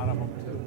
lot of them too.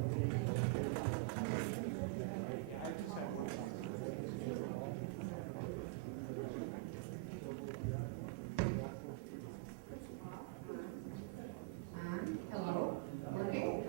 Hello? Working?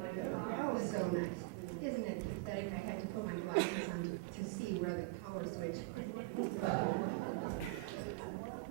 Oh, so nice. Isn't it pathetic? I had to put my glasses on to see where the power switch.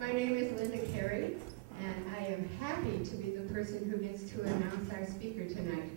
My name is Linda Carey, and I am happy to be the person who gets to announce our speaker tonight.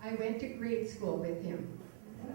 I went to grade school with him.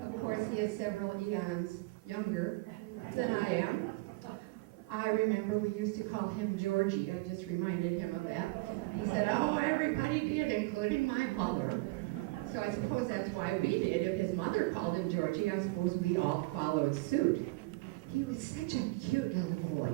Of course, he is several eons younger than I am. I remember we used to call him Georgie. I just reminded him of that. He said, oh, everybody did, including my mother. So I suppose that's why we did. If his mother called him Georgie, I suppose we all followed suit. He was such a cute little boy.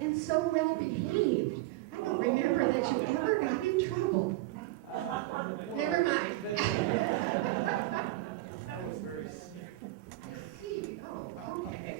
And so well behaved. I don't remember that you ever got in trouble. Never mind. That was very sick. I see. Oh, okay.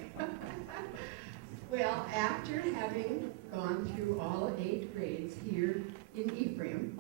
Well, after having gone through all 8 grades here in Ephraim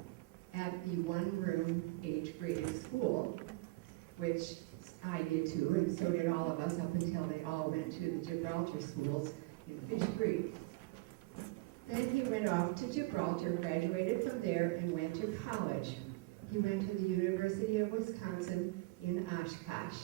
at the one-room 8th grade school, which I did too, and so did all of us up until they all went to the Gibraltar schools in Fish Creek. Then he went off to Gibraltar, graduated from there, and went to college. He went to the University of Wisconsin in Oshkosh.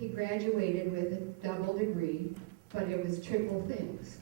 He graduated with a double degree, but it was triple things: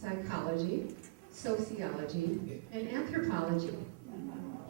psychology, sociology, and anthropology.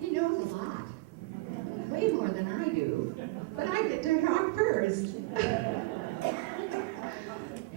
He knows a lot, way more than I do, but I get to talk first.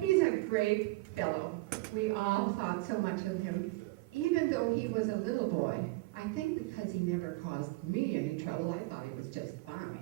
He's a great fellow. We all thought so much of him, even though he was a little boy. I think because he never caused me any trouble, I thought he was just fine.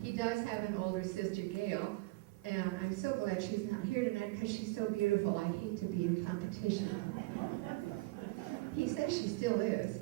He does have an older sister, Gail, and I'm so glad she's not here tonight because she's so beautiful. I hate to be in competition. He says she still is.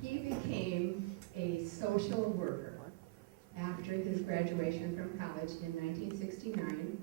He became a social worker after his graduation from college in 1969,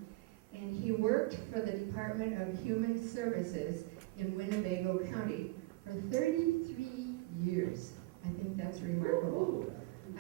and he worked for the Department of Human Services in Winnebago County for 33 years. I think that's remarkable.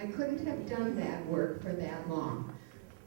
I couldn't have done that work for that long.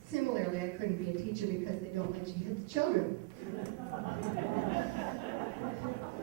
Similarly, I couldn't be a teacher because they don't let you hit the children.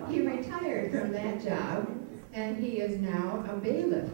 He retired from that job, and he is now a bailiff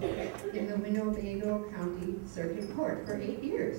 in the Winnebago County Circuit Court for 8 years.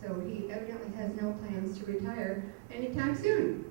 So he evidently has no plans to retire anytime soon.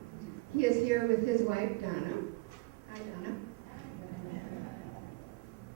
He is here with his wife, Donna. Hi, Donna.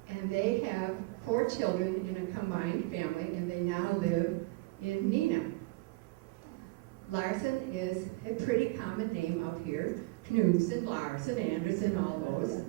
And they have 4 children in a combined family, and they now live in Neenah. Larson is a pretty common name up here. Knudsen, Larson, Anderson, all those.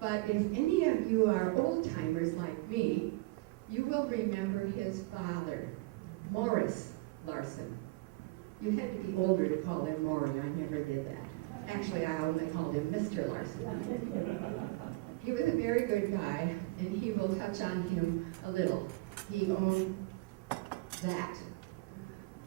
But if any of you are old-timers like me, you will remember his father, Morris Larson. You had to be older to call him Maury. I never did that. Actually, I only called him Mr. Larson. He was a very good guy, and he will touch on him a little. He owned that.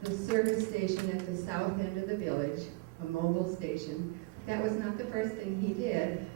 The service station at the south end of the village, a mobile station. That was not the first thing he did.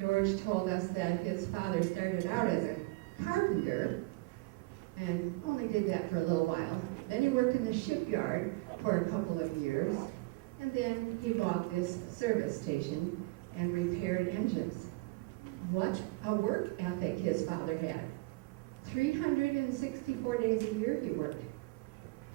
George told us that his father started out as a carpenter and only did that for a little while. Then he worked in the shipyard for a couple of years, and then he bought this service station and repaired engines. What a work ethic his father had. 364 days a year he worked.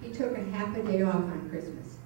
He took a half a day off on Christmas.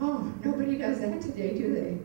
Oh, nobody does that today, do they?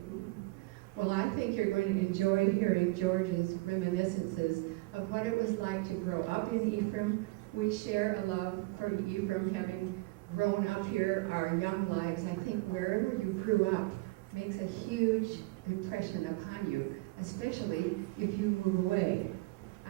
Well, I think you're going to enjoy hearing George's reminiscences of what it was like to grow up in Ephraim. We share a love for Ephraim, having grown up here our young lives. I think wherever you grew up makes a huge impression upon you, especially if you move away.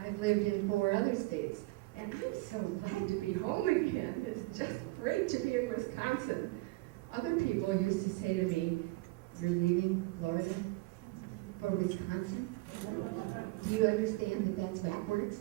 I've lived in 4 other states, and I'm so glad to be home again. It's just great to be in Wisconsin. Other people used to say to me, "You're leaving Florida for Wisconsin? Do you understand that that's backwards?"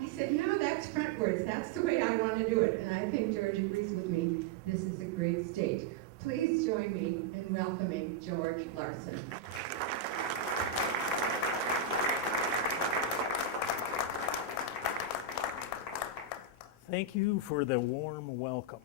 I said, "No, that's frontwards. That's the way I want to do it." And I think George agrees with me. This is a great state. Please join me in welcoming George Larson. Thank you for the warm welcome.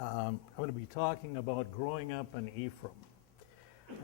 I'm going to be talking about growing up in Ephraim.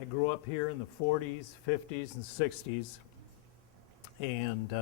I grew up here in the 40s, 50s, and 60s, and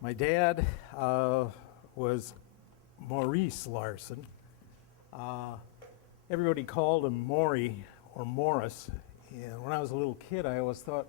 my dad was Maurice Larson. Everybody called him Maury or Morris, and when I was a little kid I always thought,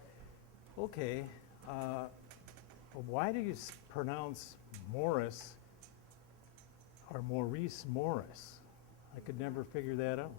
okay, why do you pronounce Morris or Maurice Morris? I could never figure that out.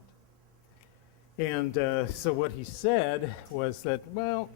And so what he said was that, well,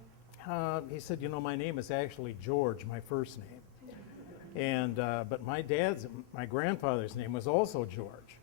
he said, you know, my name is actually George, my first name. And but my grandfather's name was also George.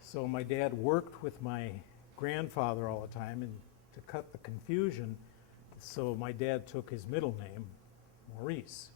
So my dad worked with my grandfather all the time, and to cut the confusion, so my dad took his middle name, Maurice.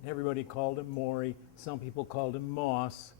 And everybody called him Maury. Some people called him Moss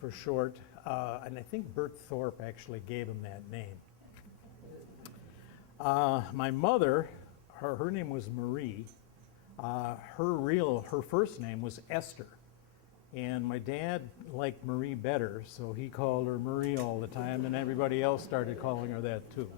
for short. And I think Bert Thorpe actually gave him that name. My mother, her name was Marie. Her first name was Esther. And my dad liked Marie better, so he called her Marie all the time, and everybody else started calling her that too.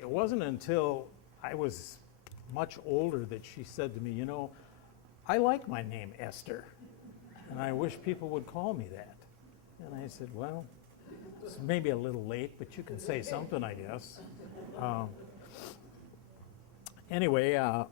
It wasn't until I was much older that she said to me, you know, I like my name Esther, and I wish people would call me that. And I said, well, it's maybe a little late, but you can say something, I guess. Anyway, I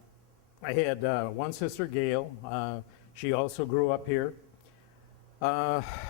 had one sister, Gail. She also grew up here.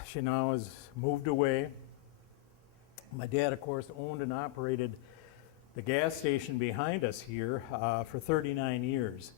She now has moved away. My dad, of course, owned and operated the gas station behind us here for 39 years.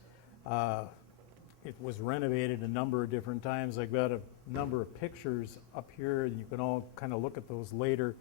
It was renovated a number of different times. I've got a number of pictures up here, and you can all kind of look at those later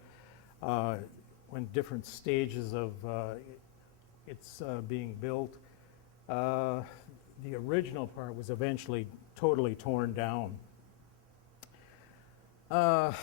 when different stages of it's being built. The original part was eventually totally torn down. The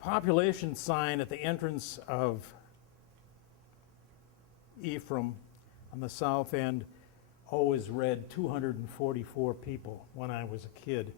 population sign at the entrance of Ephraim on the south end always read 244 people when I was a kid,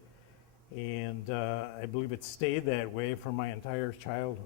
and I believe it stayed that way for my entire childhood.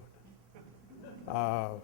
I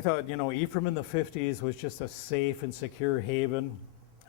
thought, you know, Ephraim in the 50s was just a safe and secure haven,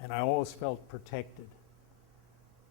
and I always felt protected.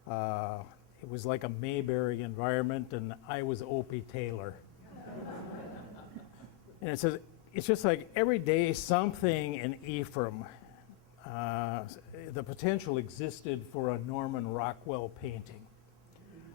It was like a Mayberry environment, and I was Opie Taylor. And it says, it's just like every day something in Ephraim, the potential existed for a Norman Rockwell painting,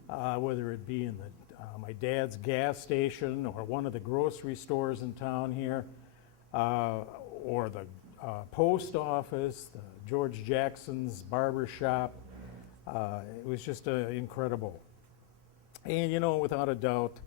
whether it be in my dad's gas station or one of the grocery stores in town here, or the post office, the George Jackson's barber shop. It was just incredible. And you know, without a doubt,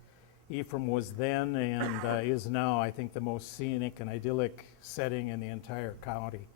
Ephraim was then and is now, I think, the most scenic and idyllic setting in the entire county.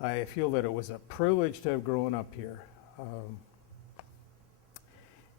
I feel that it was a privilege to have grown up here.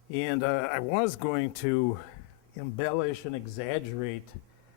And I was going to embellish and exaggerate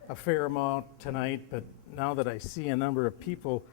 a fair amount tonight, but now that I see a number of people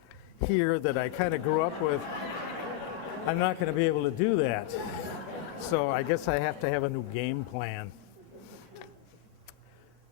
here that I kind of grew up with, I'm not going to be able to do that. So I guess I have to have a new game plan.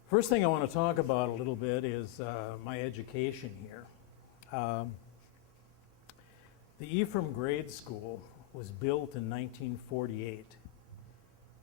First thing I want to talk about a little bit is my education here. The Ephraim Grade School was built in 1948,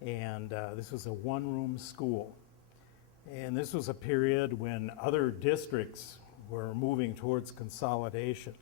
and this was a one-room school. And this was a period when other districts were moving towards consolidation.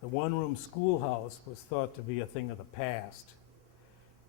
The one-room schoolhouse was thought to be a thing of the past.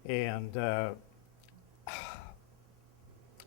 And I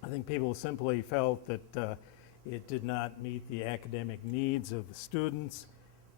think people simply felt that it did not meet the academic needs of the students.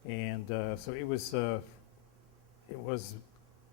And so it was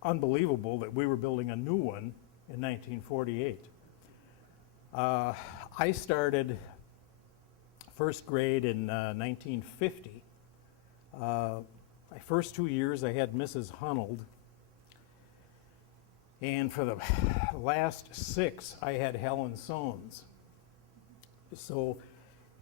unbelievable that we were building a new one in 1948. I started first grade in 1950. My first 2 years I had Mrs. Hunold, and for the last 6 I had Helen Soanes. So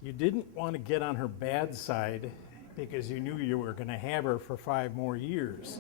you didn't want to get on her bad side because you knew you were going to have her for 5 more years.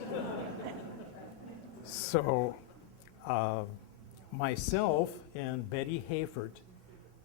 So myself and Betty Hayford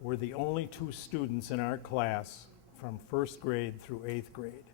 were the only two students in our class from first grade through eighth grade.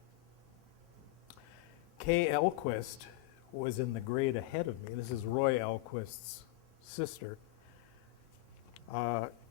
Kay Elquist was in the grade ahead of me. This is Roy Elquist's sister.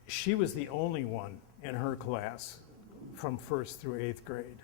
She was the only one in her class from first through eighth grade.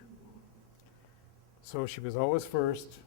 So she was always first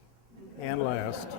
and last.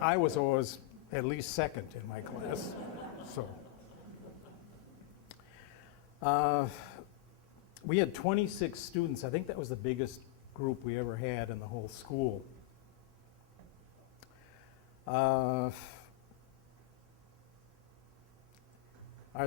I was always at least second in my class. So we had 26 students. I think that was the biggest group we ever had in the whole school. I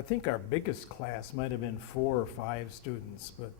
think our biggest class might have been 4 or 5 students, but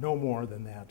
no more than that.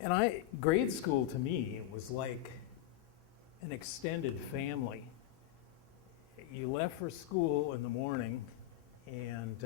And grade school to me was like an extended family. You left for school in the morning, and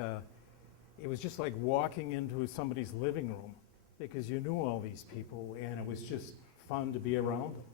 it was just like walking into somebody's living room because you knew all these people, and it was just fun to be around them.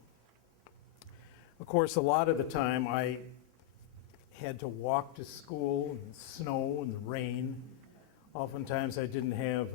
Of course, a lot of the time I had to walk to school in snow and rain. Oftentimes I didn't have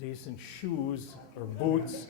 decent shoes or boots,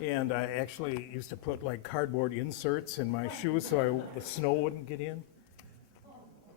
and I actually used to put like cardboard inserts in my shoes so the snow wouldn't get in.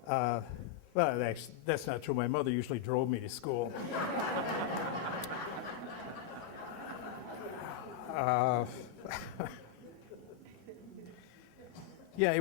Well, actually, that's not true. My mother usually drove me to school. Yeah,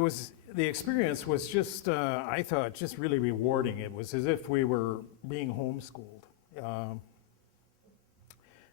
the experience was just, I thought, just really rewarding. It was as if we were being homeschooled.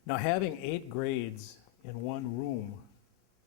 Now, having 8 grades in one room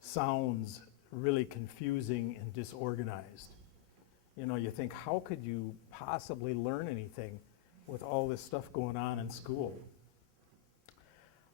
sounds really confusing and disorganized. You know, you think, how could you possibly learn anything with all this stuff going on in school?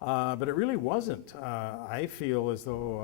But it really wasn't. I feel as though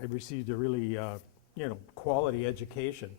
I received a really quality education.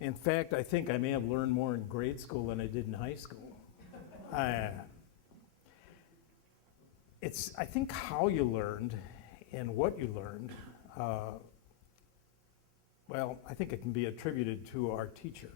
In fact, I think I may have learned more in grade school than I did in high school. It's, I think, how you learned and what you learned, well, I think it can be attributed to our teacher.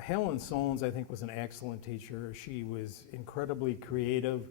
Helen Sones, I think, was an excellent teacher. She was incredibly creative,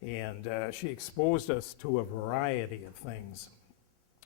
and she exposed us to a variety of things,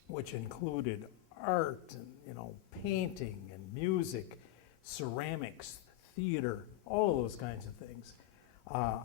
which included art and painting and music, ceramics, theater, all of those kinds of things.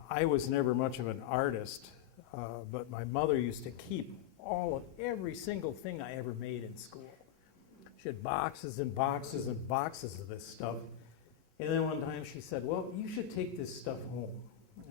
I was never much of an artist, but my mother used to keep every single thing I ever made in school. She had boxes and boxes and boxes of this stuff. And then one time she said, well, you should take this stuff home.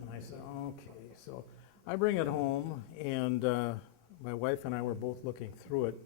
And I said, okay. So I bring it home, and my wife and I were both looking through it.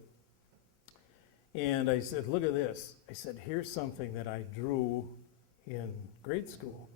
And I said, look at this. I said, here's something that I drew in grade school.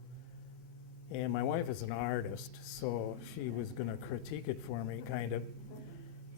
And my wife is an artist, so she was going to critique it for me, kind of.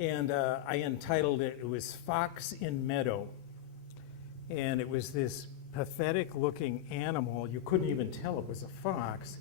And I entitled it, it was Fox in Meadow. And it was this pathetic-looking animal. You couldn't even tell it was a fox,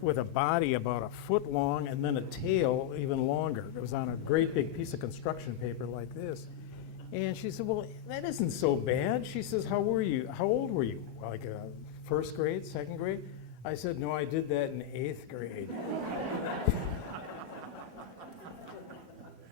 with a body about 1 foot long and then a tail even longer. It was on a great big piece of construction paper like this. And she said, well, that isn't so bad. She says, how old were you? Like first grade, second grade? I said, no, I did that in 8th grade.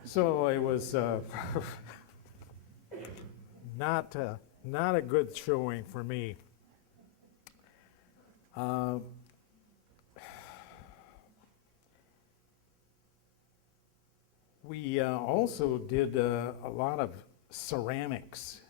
So it was not a good showing for me. We also did a lot of ceramics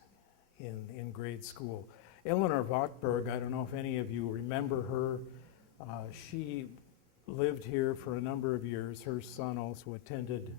in grade school. Eleanor Vochtberg, I don't know if any of you remember her. She lived here for a number of years. Her son also attended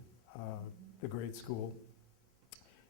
the grade school.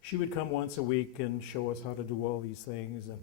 She would come once a week and show us how to do all these things, and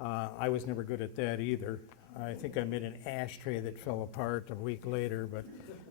I was never good at that either. I think I made an ashtray that fell apart a week later, but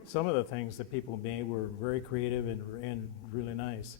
some of the things that people made were very creative and really nice.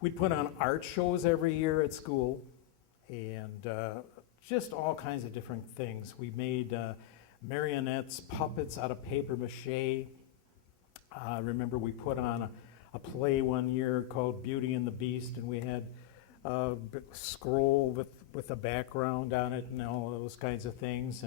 We'd put on art shows every year at school, and just all kinds of different things. We made marionettes, puppets out of paper mache. Remember, we put on a play one year called Beauty and the Beast, and we had a scroll with a background on it and all those kinds of things.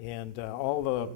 And all the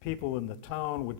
people in the town would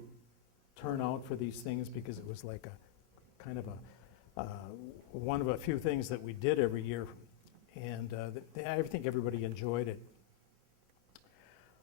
turn out for these things because it was like a kind of one of a few things that we did every year. And I think everybody enjoyed it.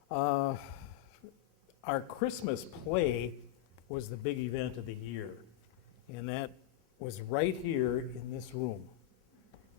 Our Christmas play was the big event of the year, and that was right here in this room.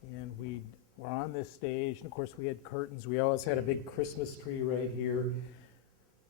And we were on this stage, and of course we had curtains. We always had a big Christmas tree right here.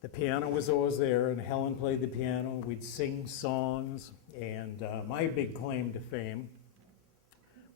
The piano was always there, and Helen played the piano. We'd sing songs, and my big claim to fame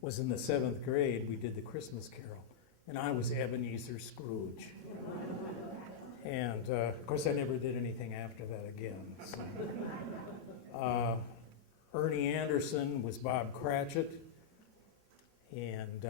was in the 7th grade, we did the Christmas Carol, and I was Ebenezer Scrooge. And of course, I never did anything after that again. So. Ernie Anderson was Bob Cratchit, and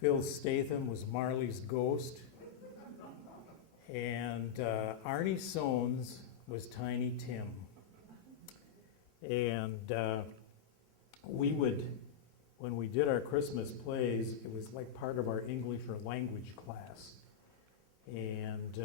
Phil Statham was Marley's ghost, and Arnie Soanes was Tiny Tim. And we would, when we did our Christmas plays, it was like part of our English or language class. And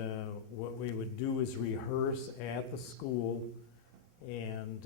what we would do is rehearse at the school, and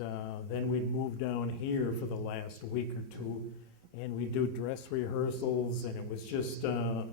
then we'd move down here for the last week or two, and we'd do dress rehearsals, and it was just a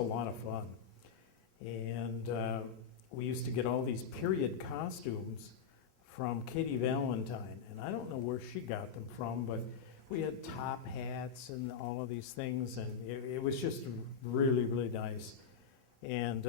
lot of fun. And we used to get all these period costumes from Katie Valentine, and I don't know where she got them from, but we had top hats and all of these things, and it was just really, really nice. And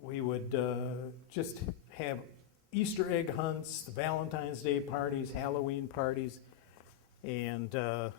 we would just have Easter egg hunts, the Valentine's Day parties, Halloween parties, and the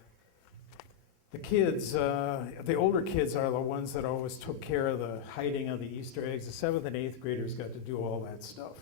kids, the older kids are the ones that always took care of the hiding of the Easter eggs. The 7th and 8th graders got to do all that stuff.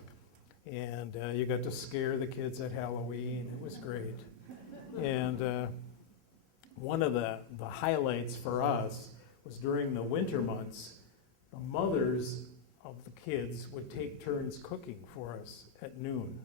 And you got to scare the kids at Halloween. It was great. And one of the highlights for us was during the winter months, the mothers of the kids would take turns cooking for us at noon.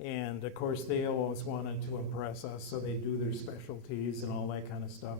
And of course, they always wanted to impress us, so they do their specialties and all that kind of stuff.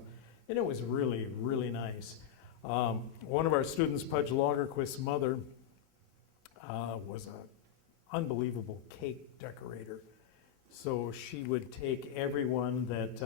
And it was really, really nice. One of our students, Pudge Lagerquist's mother, was an unbelievable cake decorator. So she would take everyone that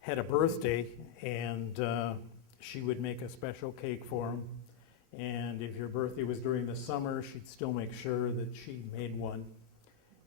had a birthday, and she would make a special cake for them. And if your birthday was during the summer, she'd still make sure that she made one.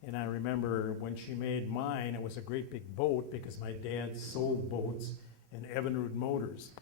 And I remember when she made mine, it was a great big boat because my dad sold boats and Evinrude motors.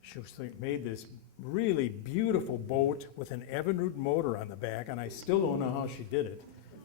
She made this really beautiful boat with an Evinrude motor on the back, and I still don't know how she did it,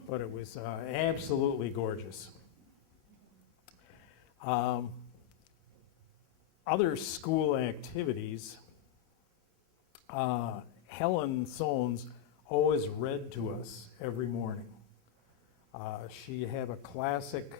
but it was absolutely gorgeous. Other school activities, Helen Soanes always read to us every morning. She'd have a classic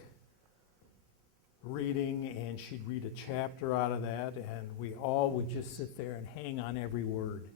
reading, and she'd read a chapter out of that, and we all would just sit there and hang on every word.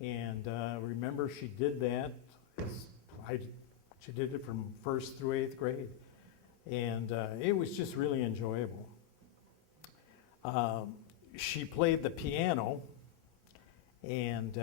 And remember, she did that. She did it from 1st through 8th grade, and it was just really enjoyable. She played the piano and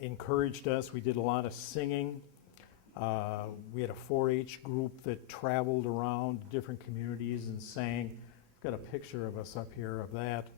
encouraged us. We did a lot of singing. We had a 4-H group that traveled around different communities and sang. I've got a picture of us up here of that.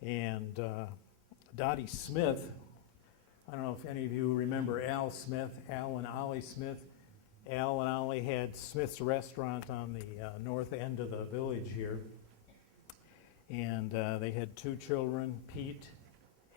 And Dottie Smith, I don't know if any of you remember Al Smith, Al and Ollie Smith. Al and Ollie had Smith's Restaurant on the north end of the village here. And they had 2 children, Pete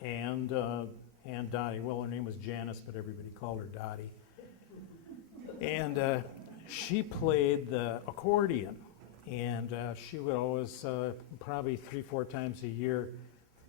and Dottie. Well, her name was Janice, but everybody called her Dottie. And she played the accordion, and she would always, probably 3-4 times a year,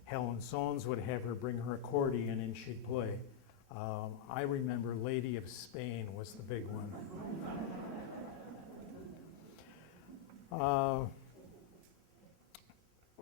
Helen Soanes would have her bring her accordion and she'd play. I remember Lady of Spain was the big one.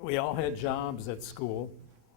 We all had jobs at school.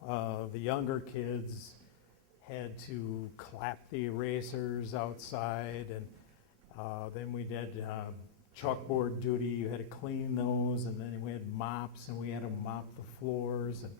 The younger kids had to clap the erasers outside, and then we did chalkboard duty. You had to clean those, and then we had mops, and we had to mop the floors. And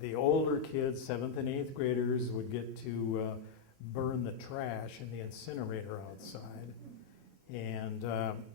the older kids, 7th and 8th graders, would get to burn the trash in the incinerator outside. And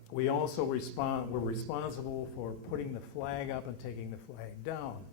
we also were responsible for putting the flag up and taking the flag down.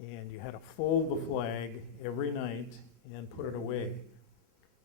And you had to fold the flag every night and put it away.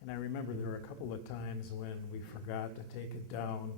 And I remember there were a couple of times when we forgot to take it down,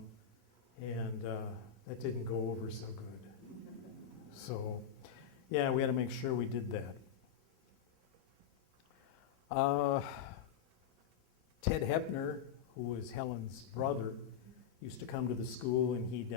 and that didn't go over so good. So, yeah, we had to make sure we did that. Ted Hepner, who was Helen's brother, used to come to the school, and he'd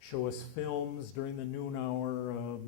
show us films during the noon hour,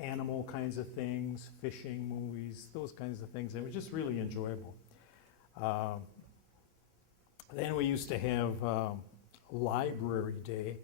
animal kinds of things, fishing movies, those kinds of things. It was just really enjoyable. Then we used to have library day,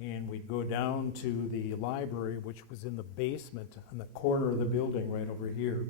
and we'd go down to the library, which was in the basement on the corner of the building right over here.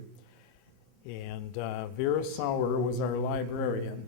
And Vera Sauer was our librarian.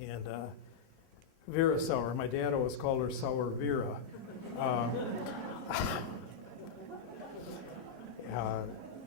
And Vera Sauer, my dad always called her Sauer Vera.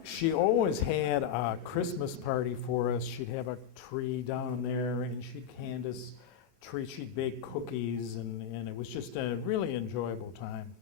She always had a Christmas party for us. She'd have a tree down there, and she'd hand us treats. She'd bake cookies, and it was just a really enjoyable time.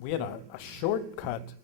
We had a shortcut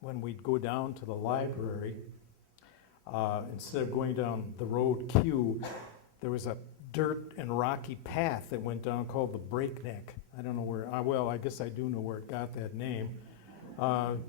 when we'd go down to the library. Instead of going down the road Q, there was a dirt and rocky path that went down called the Breakneck. I don't know where, well, I guess I do know where it got that name.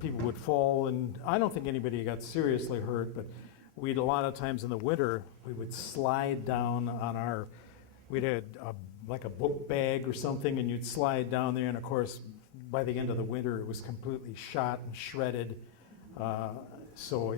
People would fall, and I don't think anybody got seriously hurt, but we'd a lot of times in the winter, we would slide down on we'd had like a book bag or something, and you'd slide down there, and of course, by the end of the winter, it was completely shot and shredded. So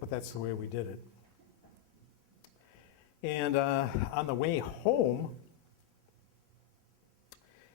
but that's the way we did it. And on the way home,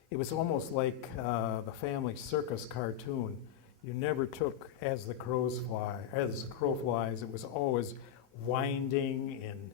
it was almost like the Family Circus cartoon. You never took as the crow flies. It was always winding, and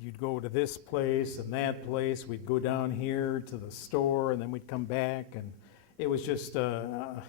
you'd go to this place and that place. We'd go down here to the store, and then we'd come back, and it was just a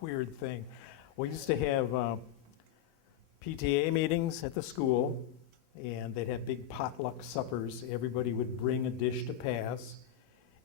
weird thing. We used to have PTA meetings at the school, and they'd have big potluck suppers. Everybody would bring a dish to pass.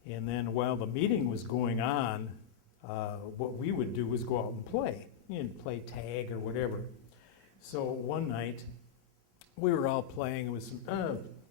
And then while the meeting was going on, what we would do was go out and play tag or whatever. So one night, we were all playing. It was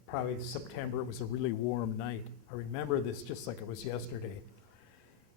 probably September. It was a really warm night. I remember this just like it was yesterday.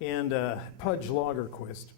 And Pudge Lagerquist,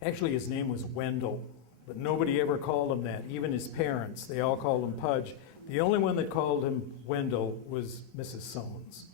actually his name was Wendell, but nobody ever called him that, even his parents. They all called him Pudge. The only one that called him Wendell was Mrs. Soames.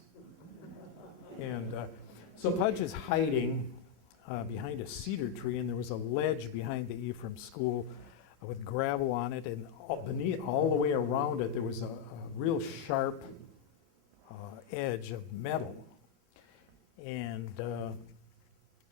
And so Pudge is hiding behind a cedar tree, and there was a ledge behind the Ephraim school with gravel on it, and all the way around it there was a real sharp edge of metal. And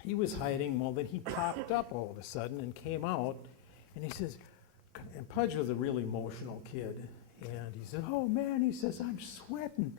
he was hiding. Well, then he popped up all of a sudden and came out, and he says, and Pudge was a really emotional kid, and he said, "Oh man," he says, "I'm sweating."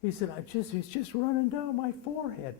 He said, it's just running down my forehead.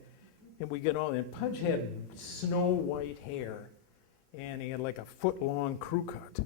And we get on, and Pudge had snow white hair, and he had like a foot-long crew cut.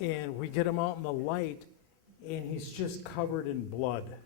And we get him out in the light, and he's just covered in blood.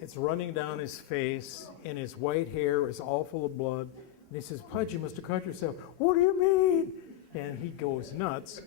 It's running down his face, and his white hair is all full of blood. And he says, "Pudge, you must have cut yourself." "What do you mean?" And he goes nuts,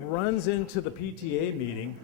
runs into the PTA meeting,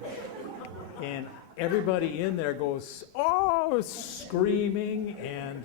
and everybody in there goes, "Oh," screaming, and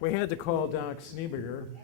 we had to call Doc Schneeberger.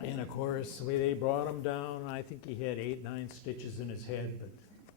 And of course, they brought him down, and I think he had 8-9 stitches in his head, but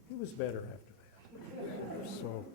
he was better after that. So,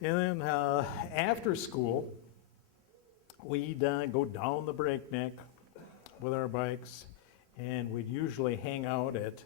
and then after school, we'd go down the Breakneck with our bikes, and we'd usually hang out at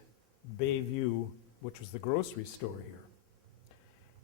Bayview, which was the grocery store here.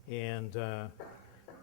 And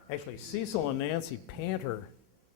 actually, Cecil and Nancy Panter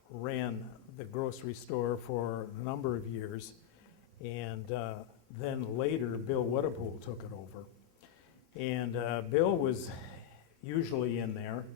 ran the grocery store for a number of years, and then later Bill Wedepool took it over. And Bill was usually in there,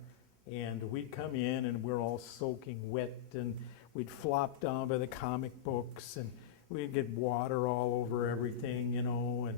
and we'd come in and we're all soaking wet, and we'd flop down by the comic books, and we'd get water all over everything, you know, and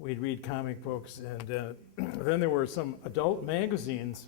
we'd read comic books. And then there were some adult magazines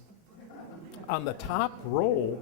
on the top row,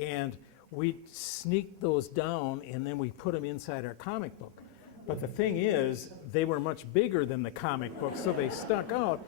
and we'd sneak those down, and then we put them inside our comic book. But the thing is, they were much bigger than the comic book, so they stuck out.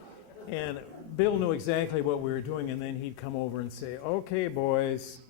And Bill knew exactly what we were doing, and then he'd come over and say, "Okay, boys,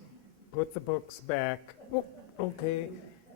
put the books back." "Oh, okay."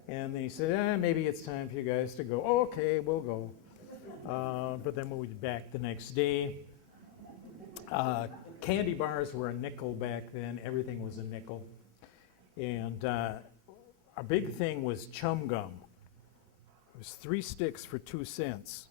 And then he said, "Maybe it's time for you guys to go." "Oh, okay, we'll go." But then we'd be back the next day. Candy bars were a nickel back then. Everything was a nickel. And a big thing was chum gum. It was 3 sticks for 2 cents.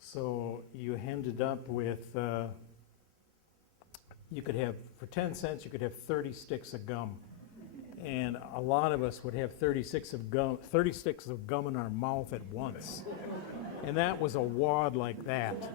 So you ended up with, you could have, for 10 cents, you could have 30 sticks of gum. And a lot of us would have 30 sticks of gum in our mouth at once. And that was a wad like that.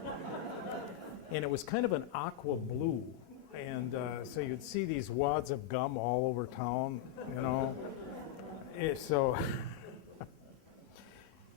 And it was kind of an aqua blue. And so you'd see these wads of gum all over town, you know.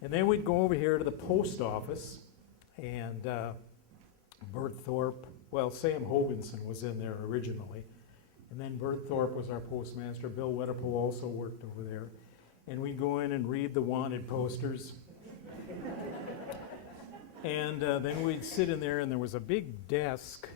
And then we'd go over here to the post office, and Bert Thorpe, well, Sam Hoganson was in there originally, and then Bert Thorpe was our postmaster. Bill Wedepool also worked over there. And we'd go in and read the wanted posters. And then we'd sit in there, and there was a big desk,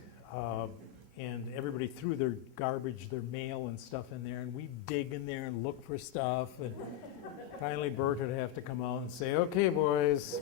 and everybody threw their garbage, their mail and stuff in there, and we'd dig in there and look for stuff. And finally, Bert would have to come out and say, "Okay, boys,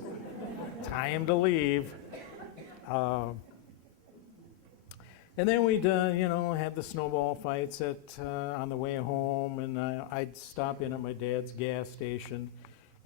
time to leave." And then we'd, have the snowball fights on the way home, and I'd stop in at my dad's gas station,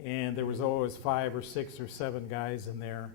and there was always 5 or 6 or 7 guys in there,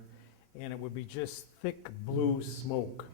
and it would be just thick blue smoke.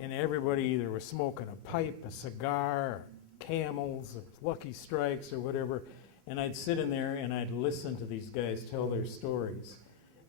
And everybody either was smoking a pipe, a cigar, or Camels, or Lucky Strikes, or whatever. And I'd sit in there and I'd listen to these guys tell their stories.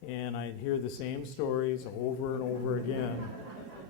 And I'd hear the same stories over and over again.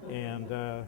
And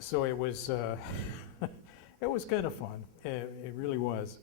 so it was, it was kind of fun. It really was.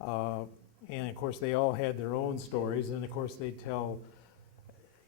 And of course, they all had their own stories. And of course, they'd tell,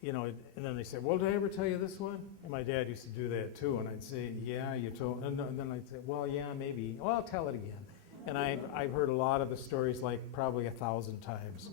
and then they said, "Well, did I ever tell you this one?" And my dad used to do that too. And I'd say, "Yeah, you told," and then I'd say, "Well, yeah, maybe. Well, I'll tell it again." And I've heard a lot of the stories, like probably 1,000 times.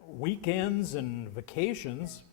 Weekends and vacations,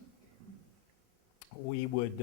we would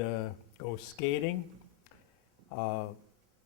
go skating.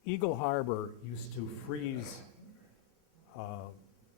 Eagle Harbor used to freeze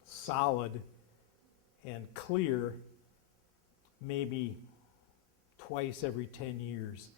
solid and clear maybe twice every 10 years.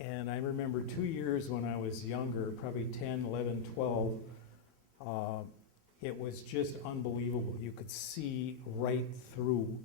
And I remember 2 years when I was younger, probably 10, 11, 12, it was just unbelievable. You could see right through.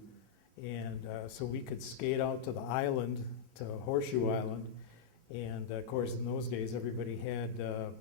And so we could skate out to the island, to Horseshoe Island. And of course, in those days, everybody had a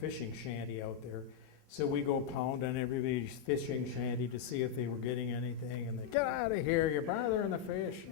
fishing shanty out there. So we go pound on everybody's fishing shanty to see if they were getting anything. And they, "Get out of here, you're bothering the fish,"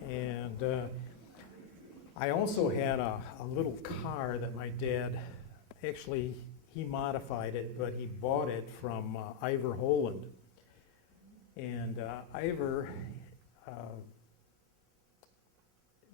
And I also had a little car that my dad, actually, he modified it, but he bought it from Ivor Holland. And Ivor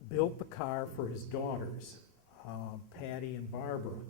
built the car for his daughters, Patty and Barbara,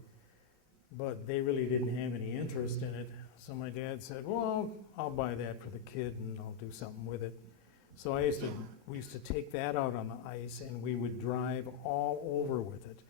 but they really didn't have any interest in it. So my dad said, "Well, I'll buy that for the kid and I'll do something with it." So we used to take that out on the ice, and we would drive all over with it.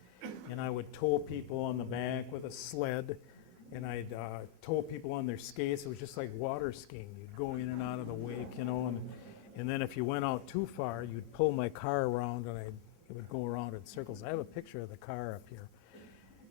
And I would tow people on the back with a sled, and I'd tow people on their skates. It was just like water skiing. You'd go in and out of the wake, and then if you went out too far, you'd pull my car around, and it would go around in circles. I have a picture of the car up here.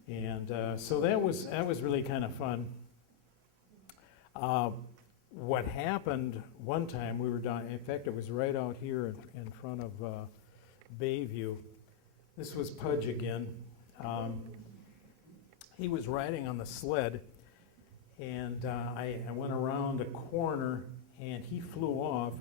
And so that was really kind of fun. What happened one time, we were down, in fact, it was right out here in front of Bayview. This was Pudge again. He was riding on the sled, and I went around a corner, and he flew off,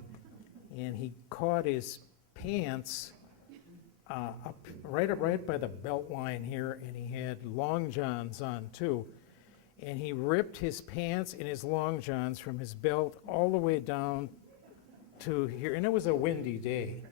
and he caught his pants up right by the belt line here, and he had long johns on too. And he ripped his pants and his long johns from his belt all the way down to here, and it was a windy day.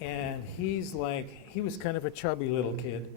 And he's like, he was kind of a chubby little kid,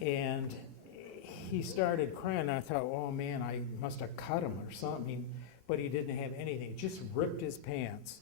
and he started crying. I thought, oh man, I must have cut him or something, but he didn't have anything. He just ripped his pants.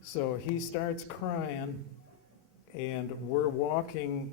So he starts crying, and we're walking,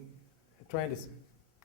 trying to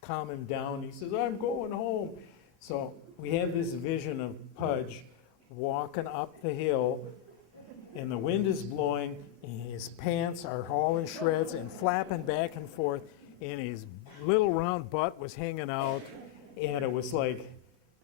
calm him down. He says, I'm going home. So we have this vision of Pudge walking up the hill, and the wind is blowing, and his pants are all in shreds and flapping back and forth, and his little round butt was hanging out, and it was like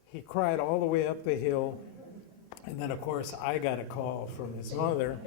he cried all the way up the hill. And then, of course, I got a call from his mother.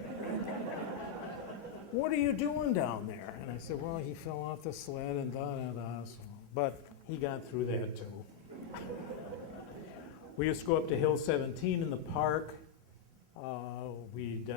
What are you doing down there? And I said, well, he fell off the sled and da-da-da. So, but he got through that, too. We used to go up to Hill 17 in the park. We'd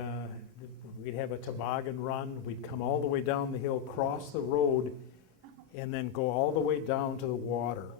have a toboggan run. We'd come all the way down the hill, cross the road, and then go all the way down to the water.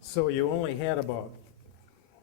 So you only had about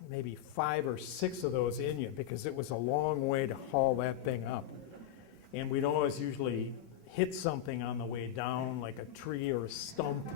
maybe 5 or 6 of those in you, because it was a long way to haul that thing up. And we'd always usually hit something on the way down, like a tree or a stump.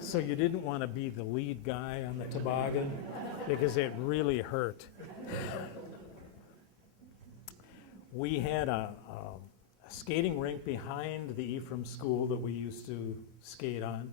So you didn't want to be the lead guy on the toboggan, because it really hurt. We had a skating rink behind the Ephraim school that we used to skate on.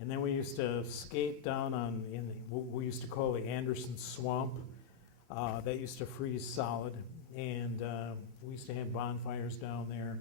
And then we used to skate down on what we used to call the Anderson Swamp. That used to freeze solid. And we used to have bonfires down there.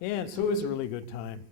And so it was a really good time.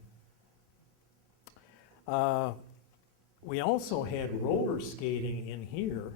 We also had roller skating in here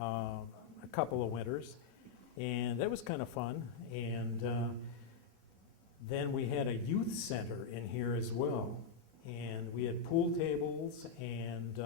a couple of winters. And that was kind of fun. And then we had a youth center in here as well. And we had pool tables, and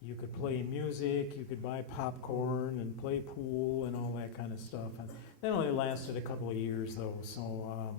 you could play music, you could buy popcorn and play pool and all that kind of stuff. And that only lasted a couple of years, though. So,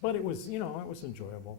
but it was, it was enjoyable.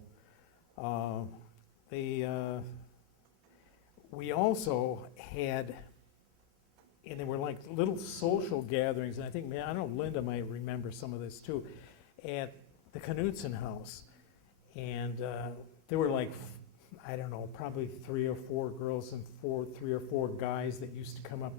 We also had, and they were like little social gatherings, and I don't know, Linda might remember some of this too, at the Knudsen house. And there were like, I don't know, probably 3 or 4 girls and 3 or 4 guys that used to come up.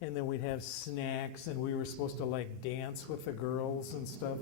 And then we'd have snacks, and we were supposed to like dance with the girls and stuff.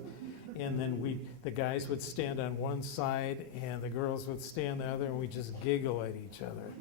And then the guys would stand on one side, and the girls would stand the other, and we'd just giggle at each other.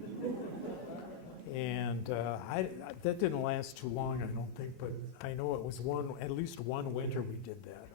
And that didn't last too long, I don't think, but I know it was at least one winter we did that.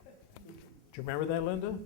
Do you remember that, Linda?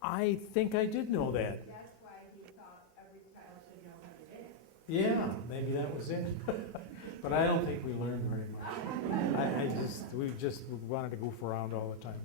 I think I did know that. That's why he thought every child should know how to dance. Yeah, maybe that was it. But I don't think we learned very much. We just wanted to goof around all the time.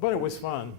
But it was fun.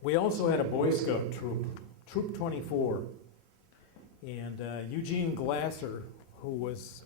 We also had a Boy Scout troop, Troop 24. And Eugene Glasser, who was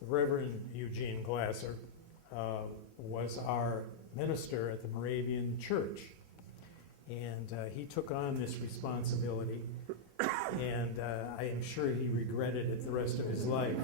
Reverend Eugene Glasser, was our minister at the Moravian Church. And he took on this responsibility, and I am sure he regretted it the rest of his life.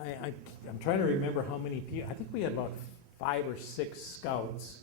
I'm trying to remember how many people. I think we had about 5 or 6 scouts,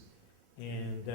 and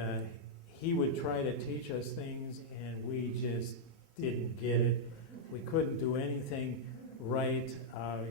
he would try to teach us things, and we just didn't get it. We couldn't do anything right.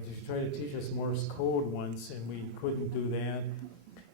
He tried to teach us Morse code once, and we couldn't do that.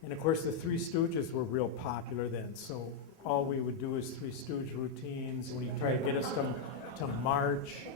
And of course, the Three Stooges were real popular then, so all we would do is Three Stooge routines, and he'd try to get us to march.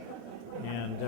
And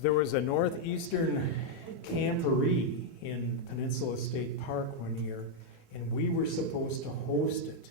there was a northeastern camporee in Peninsula State Park one year, and we were supposed to host it.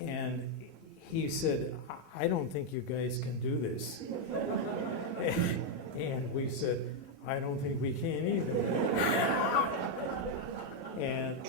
And he said, I don't think you guys can do this. And we said, I don't think we can either. And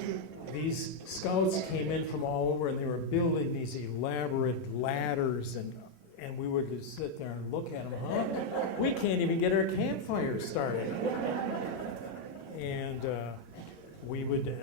these scouts came in from all over, and they were building these elaborate ladders, and we would just sit there and look at them, We can't even get our campfire started. And we would,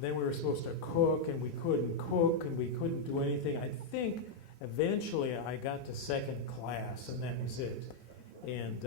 then we were supposed to cook, and we couldn't cook, and we couldn't do anything. I think eventually I got to second class, and that was it. And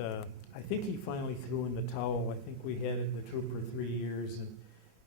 I think he finally threw in the towel. I think we had it in the troop for 3 years, and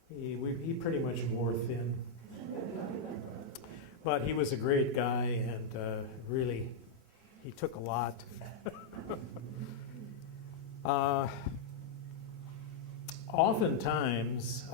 he pretty much wore thin. But he was a great guy, and really, he took a lot. Oftentimes,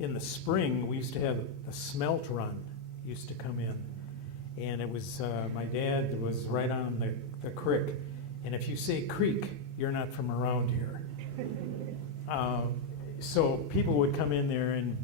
in the spring, we used to have a smelt run used to come in. And it was, my dad was right on the creek. And if you say creek, you're not from around here. So people would come in there and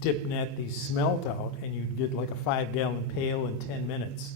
dip net these smelt out, and you'd get like a 5-gallon pail in 10 minutes.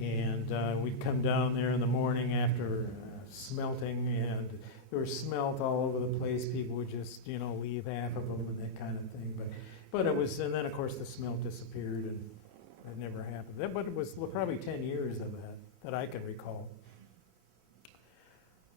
And we'd come down there in the morning after smelting, and there was smelt all over the place. People would just, leave half of them and that kind of thing. But it was, and then of course the smelt disappeared, and that never happened. But it was probably 10 years of that I can recall.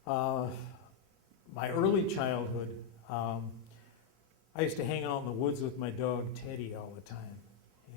My early childhood, I used to hang out in the woods with my dog Teddy all the time.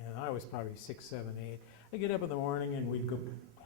And I was probably 6, 7, 8. I'd get up in the morning and we'd go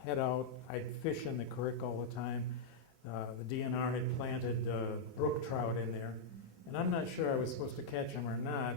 head out. I'd fish in the creek all the time. The DNR had planted brook trout in there. And I'm not sure I was supposed to catch them or not.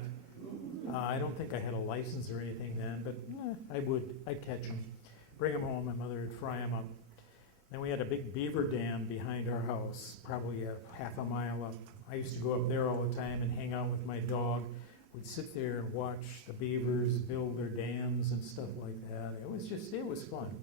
I don't think I had a license or anything then, but I'd catch them. Bring them home, my mother would fry them up. Then we had a big beaver dam behind our house, probably a half a mile up. I used to go up there all the time and hang out with my dog. We'd sit there and watch the beavers build their dams and stuff like that. It was fun.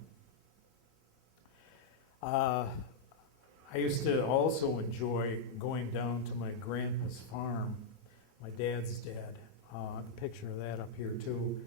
I used to also enjoy going down to my grandpa's farm, my dad's dad. I have a picture of that up here too.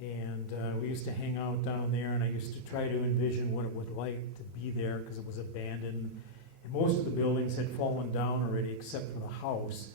And we used to hang out down there, and I used to try to envision what it would like to be there because it was abandoned. And most of the buildings had fallen down already except for the house.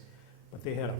But they had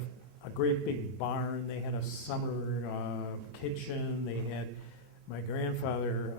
a great big barn. They had a summer kitchen. My grandfather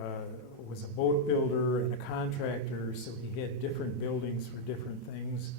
was a boat builder and a contractor, so he had different buildings for different things.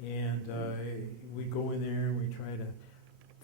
And we'd go in there and we'd try to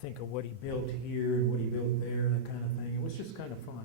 think of what he built here and what he built there, that kind of thing. It was just kind of fun.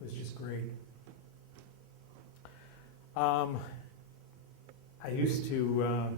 It was just great. I used to,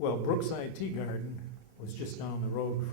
Brookside Tea Garden was just down the road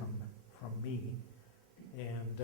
from me. And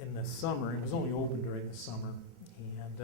in the summer, it was only open during the summer, and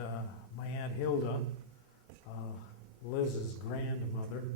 my Aunt Hilda, Liz's grandmother,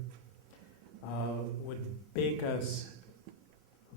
would bake us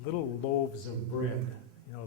little loaves of bread,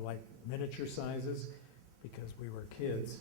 like miniature sizes, because we were kids.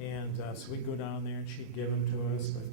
And so we'd go down there and she'd give them to us, but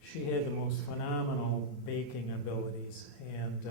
she had the most phenomenal baking abilities. And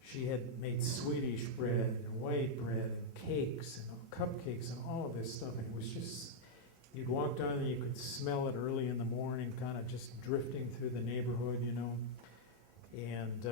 she had made Swedish bread and white bread and cakes and cupcakes and all of this stuff. And it was just, you'd walk down there, you could smell it early in the morning, kind of just drifting through the neighborhood, And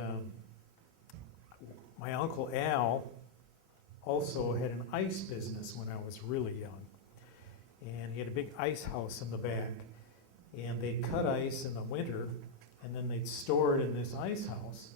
my Uncle Al also had an ice business when I was really young. And he had a big ice house in the back. And they'd cut ice in the winter, and then they'd store it in this ice house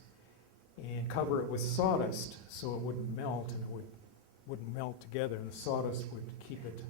and cover it with sawdust so it wouldn't melt, and it wouldn't melt together, and the sawdust would keep it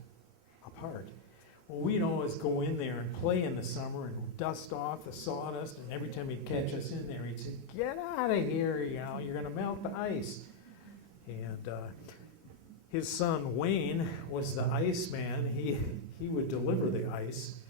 apart. Well, we'd always go in there and play in the summer and dust off the sawdust, and every time he'd catch us in there, he'd say, "Get out of here, you're going to melt the ice." And his son, Wayne, was the ice man. He would deliver the ice,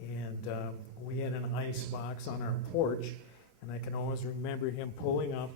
and we had an ice box on our porch, and I can always remember him pulling up.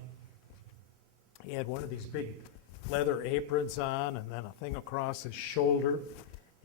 He had one of these big leather aprons on and then a thing across his shoulder.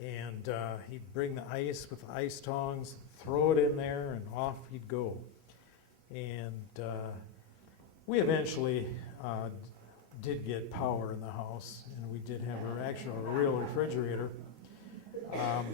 And he'd bring the ice with ice tongs, throw it in there, and off he'd go. And we eventually did get power in the house, and we did have a real refrigerator. Um,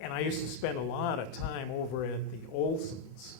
and I used to spend a lot of time over at the Olsons,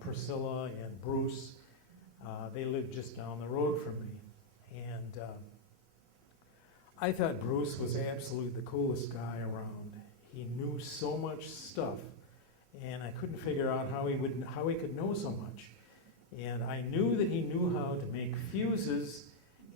Priscilla and Bruce. They lived just down the road from me. And I thought Bruce was absolutely the coolest guy around. He knew so much stuff, and I couldn't figure out how he could know so much. And I knew that he knew how to make fuses,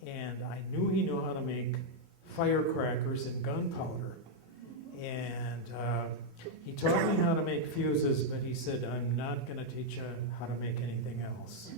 and I knew he knew how to make firecrackers and gunpowder. And he taught me how to make fuses, but he said, I'm not going to teach you how to make anything else,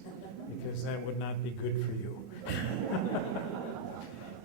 because that would not be good for you.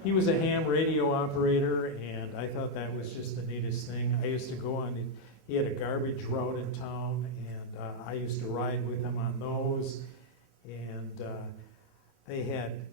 He was a ham radio operator, and I thought that was just the neatest thing. I used to go on, he had a garbage route in town, and I used to ride with him on those. And they had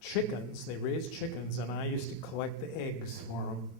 chickens, they raised chickens, and I used to collect the eggs for them.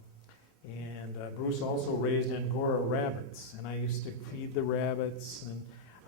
And Bruce also raised Angora rabbits, and I used to feed the rabbits, and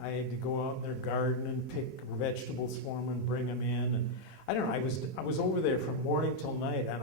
I had to go out in their garden and pick vegetables for them and bring them in. And I don't know, I was over there from morning till night, and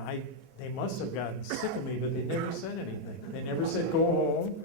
they must have gotten sick of me, but they never said anything. They never said, go home.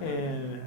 And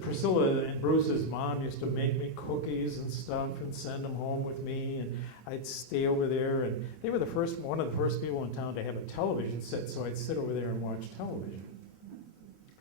Priscilla and Bruce's mom used to make me cookies and stuff and send them home with me, and I'd stay over there. And they were one of the first people in town to have a television set, so I'd sit over there and watch television.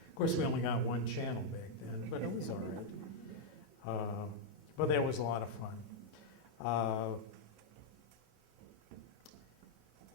Of course, we only got one channel back then, but it was all right. But that was a lot of fun.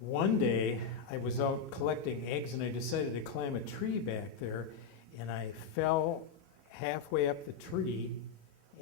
One day, I was out collecting eggs, and I decided to climb a tree back there, and I fell halfway up the tree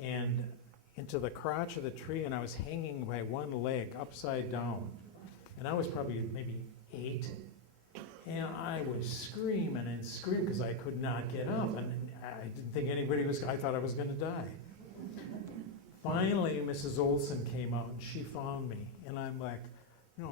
and into the crotch of the tree, and I was hanging by one leg upside down. And I was probably maybe 8, and I was screaming and screaming because I could not get up, and I didn't think I thought I was going to die. Finally, Mrs. Olson came out, and she found me, and I'm like,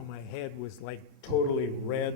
my head was like totally red,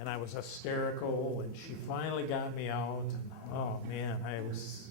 and I was hysterical, and she finally got me out, and oh man, I was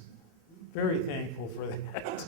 very thankful for that.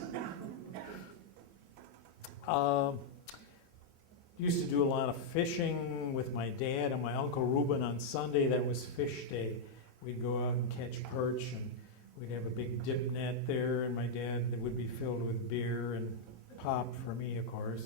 Used to do a lot of fishing with my dad and my Uncle Reuben on Sunday. That was fish day. We'd go out and catch perch, and we'd have a big dip net there, and my dad would be filled with beer and pop for me, of course.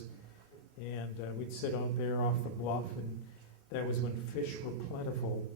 And we'd sit out there off the bluff, and that was when fish were plentiful.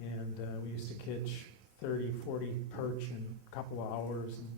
And we used to catch 30, 40 perch in a couple of hours, and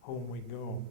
home we'd go.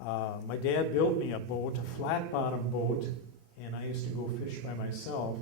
My dad built me a boat, a flat bottom boat, and I used to go fish by myself.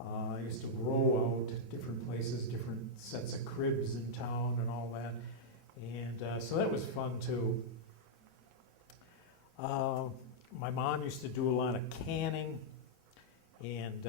I used to row out different places, different sets of cribs in town and all that. And so that was fun too. My mom used to do a lot of canning, and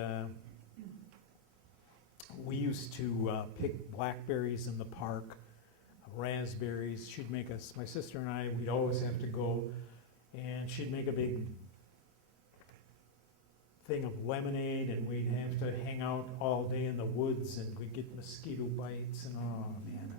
we used to pick blackberries in the park, raspberries. She'd make us, my sister and I, we'd always have to go, and she'd make a big thing of lemonade, and we'd have to hang out all day in the woods, and we'd get mosquito bites, and oh man.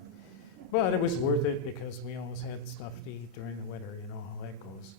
But it was worth it because we always had stuff to eat during the winter, you know how that goes.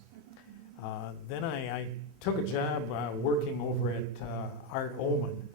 Then I took a job working over at Art Ullman.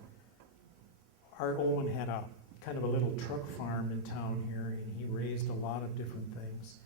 Art Ullman had a kind of a little truck farm in town here, and he raised a lot of different things.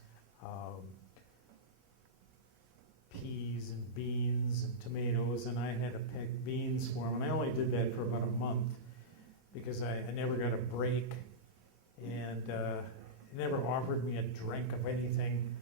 Peas and beans and tomatoes, and I had to pick beans for him. And I only did that for about a month because I never got a break, and he never offered me a drink of anything.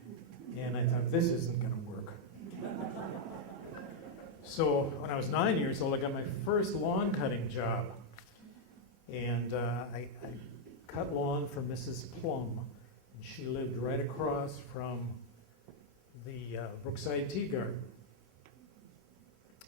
And I thought, this isn't going to work. So when I was 9 years old, I got my first lawn cutting job. And I cut lawn for Mrs. Plum. And she lived right across from the Brookside Tea Garden.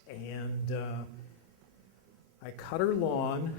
And I cut her lawn,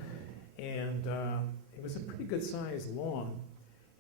and it was a pretty good sized lawn.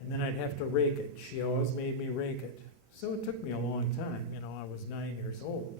And then I'd have to rake it. She always made me rake it. So it took me a long time. You know, I was 9 years old.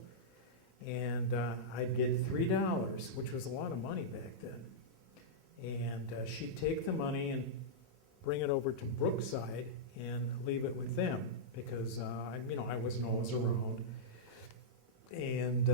And I'd get $3, which was a lot of money back then. And she'd take the money and bring it over to Brookside and leave it with them because, I wasn't always around. And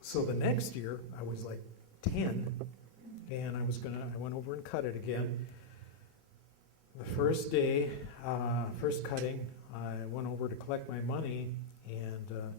so the next year, I was like 10, and I went over and cut it again. The first day, first cutting, I went over to collect my money, and the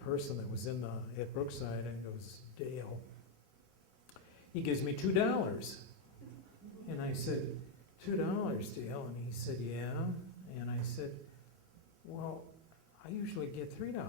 person that was at Brookside, and it was Dale, he gives me $2. And I said, $2, Dale? And he said, yeah. And I said, well, I usually get $3. And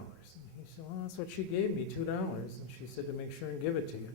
he said, well, that's what she gave me, $2. And she said to make sure and give it to you.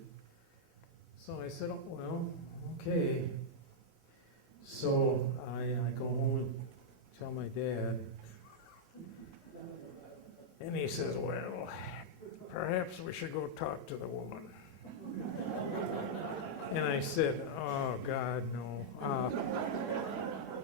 So I said, oh, well, okay. So I go home and tell my dad. And he says, well, perhaps we should go talk to the woman. And I said, oh, God, no.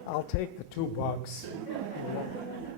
I'll take the $2.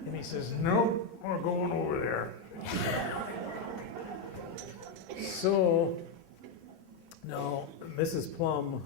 And he says, no, we're going over there. So, now, Mrs. Plum,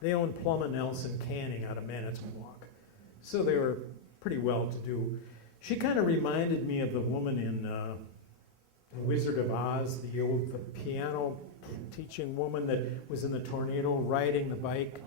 they owned Plum and Nelson Canning out of Manitowoc. So they were pretty well-to-do. She kind of reminded me of the woman in The Wizard of Oz, the piano teaching woman that was in the tornado riding the bike.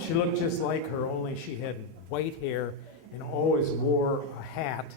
She looked just like her, only she had white hair and always wore a hat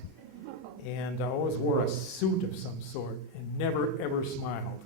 and always wore a suit of some sort and never ever smiled.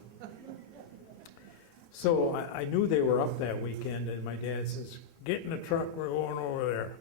So I knew they were up that weekend, and my dad says, get in the truck, we're going over there.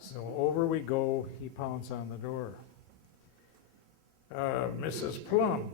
So over we go, he pounds on the door. Mrs. Plum,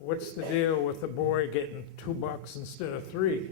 what's the deal with the boy getting $2 instead of $3?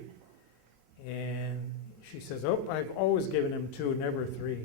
And she says, oh, I've always given him 2, never 3.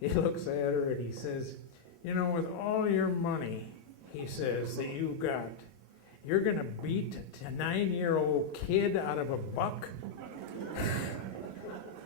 He looks at her and he says, you know, with all your money, he says, that you got, you're gonna beat a 9-year-old kid out of $1?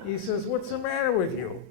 He says, what's the matter with you?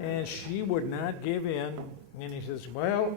And she would not give in. And he says, well,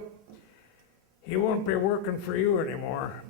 he won't be working for you anymore.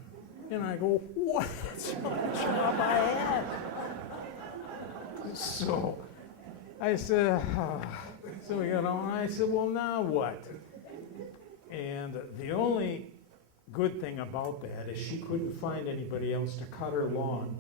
And I go, what? That's so much on my head. So I said, I said, well, now what? And the only good thing about that is she couldn't find anybody else to cut her lawn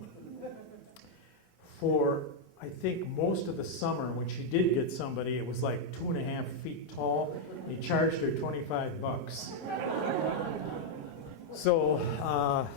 for, I think, most of the summer. When she did get somebody, it was like 2.5 feet tall. He charged her $25. So,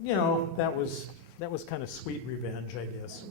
you know, that was kind of sweet revenge, I guess.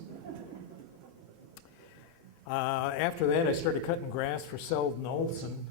After that, I started cutting grass for Selden Olson.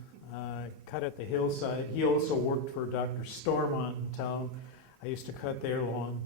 Cut at the hillside. He also worked for Dr. Stormont in town. I used to cut their lawn.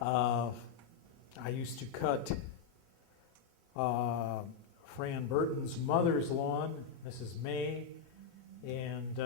I used to cut Fran Burton's mother's lawn, Mrs. May, and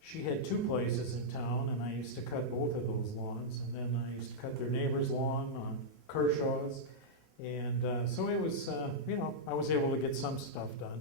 she had 2 places in town, and I used to cut both of those lawns. And then I used to cut their neighbor's lawn on Kershaw's, and so it was, you know, I was able to get some stuff done.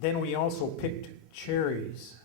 Then we also picked cherries,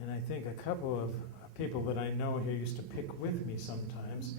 and I think a couple of people that I know here used to pick with me sometimes,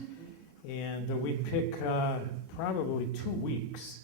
and we'd pick probably 2 weeks,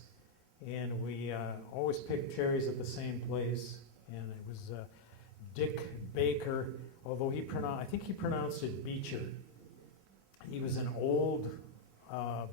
and we always picked cherries at the same place, and it was Dick Baker, although I think he pronounced it Beecher. He was an old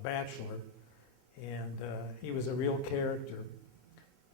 bachelor, and he was a real character.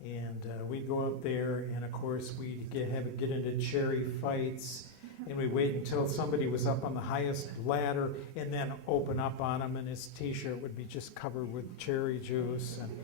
And we'd go up there, and of course we'd get into cherry fights, and we'd wait until somebody was up on the highest ladder, and then open up on him, and his T-shirt would be just covered with cherry juice. And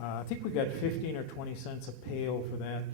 I think we got 15 or 20 cents a pail for that,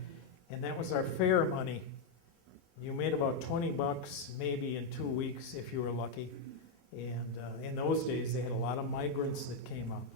and that was our fair money. You made about $20 maybe in 2 weeks if you were lucky. And in those days, they had a lot of migrants that came up.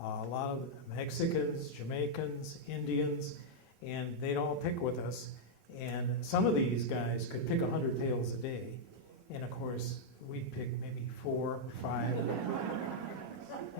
A lot of Mexicans, Jamaicans, Indians, and they'd all pick with us. And some of these guys could pick 100 pails a day. And of course, we'd pick maybe 4 or 5.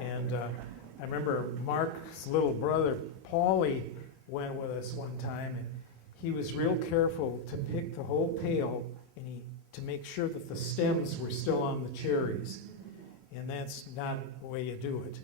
And I remember Mark's little brother, Paulie, went with us one time, and he was real careful to pick the whole pail and to make sure that the stems were still on the cherries. And that's not the way you do it.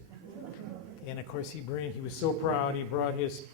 And of course, he was so proud. He brought his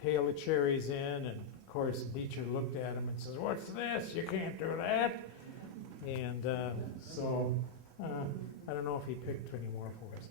pail of cherries in, and of course, the teacher looked at him and says, "What's this? You can't do that." And so I don't know if he picked any more for us.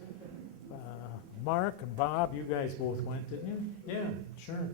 Mark and Bob, you guys both went, didn't you? Yeah, sure.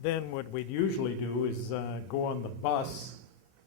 Then what we'd usually do is go on the bus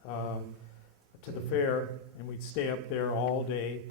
to the fair, and we'd stay up there all day.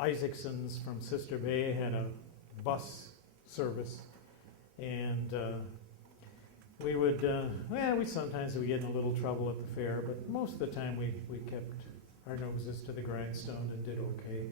Isaacson's from Sister Bay had a bus service, and we would, sometimes we get in a little trouble at the fair, but most of the time we kept our noses to the grindstone and did okay.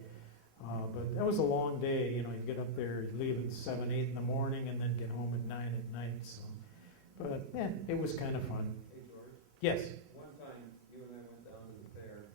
But that was a long day, you get up there, leave at 7, 8 in the morning, and then get home at 9 at night. So. But yeah, it was kind of fun. Hey George, Yes. one time you and I went down to the fair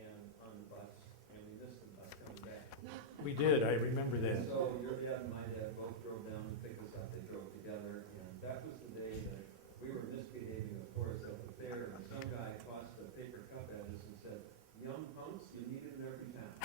and on the bus, and we missed the bus coming back. We did, I remember that. So your dad and my dad both drove down and picked us up. They drove together, and that was the day that we were misbehaving, of course, at the fair, and some guy tossed a paper cup at us and said, "Young punks, you need it every time."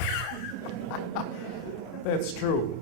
That's true.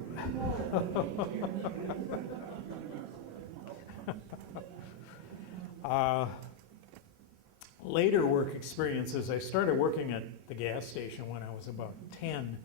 Later work experiences, I started working at the gas station when I was about 10,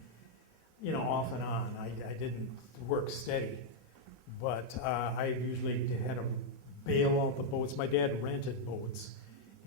off and on. I didn't work steady, but I usually had to bail out the boats. My dad rented boats,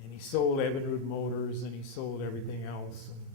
and he sold Evinrude motors, and he sold everything else, and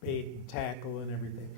bait and tackle and everything.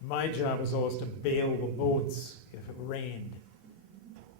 My job was always to bail the boats if it rained,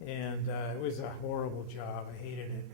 and it was a horrible job. I hated it.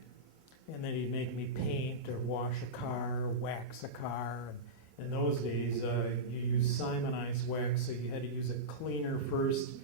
And then he'd make me paint or wash a car, or wax a car. In those days, you used Simonized wax, so you had to use a cleaner first,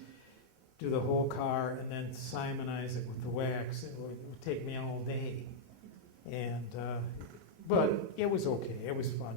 do the whole car, and then Simonize it with the wax. It would take me all day. And but it was okay. It was fun.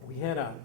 We had a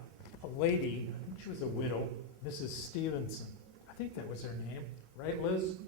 lady, I think she was a widow, Mrs. Stevenson. I think that was her name. Right, Liz?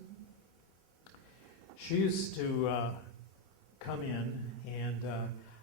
She used to come in, and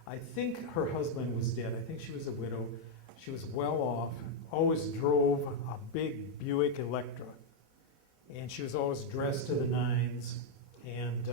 I think her husband was dead. I think she was a widow. She was well off, always drove a big Buick Electra, and she was always dressed to the nines. And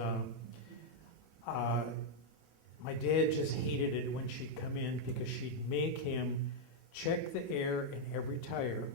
my dad just hated it when she'd come in because she'd make him check the air in every tire,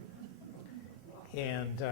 and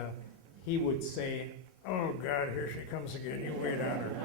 he would say, "Oh God, here she comes again, you wait on her."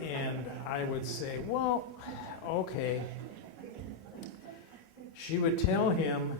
And I would say, "Well, okay." She would tell him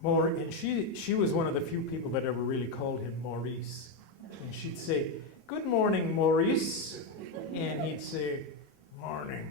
more, and she was one of the few people that ever really called him Maurice. And she'd say, "Good morning, Maurice." And he'd say, "Morning."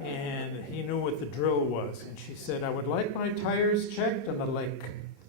And he knew what the drill was. And she said, "I would like my tires checked on the lake.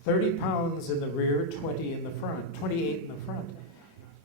30 pounds in the rear, 20 in the front, 28 in the front."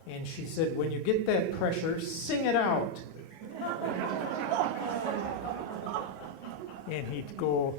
And she said, "When you get that pressure, sing it out." And he'd go,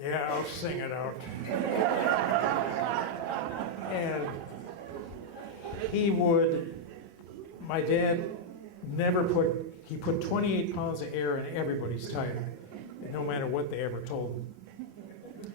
"Yeah, I'll sing it out." And my dad he put 28 pounds of air in everybody's tire, no matter what they ever told him.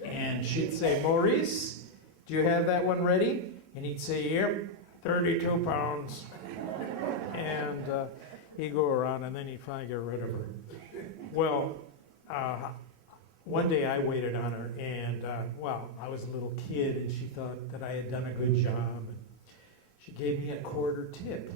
And she'd say, "Maurice, do you have that one ready?" And he'd say, "Yep, 32 pounds. And he'd go around, and then he'd finally get rid of her. Well, one day I waited on her, and I was a little kid, and she thought that I had done a good job. And she gave me a quarter tip.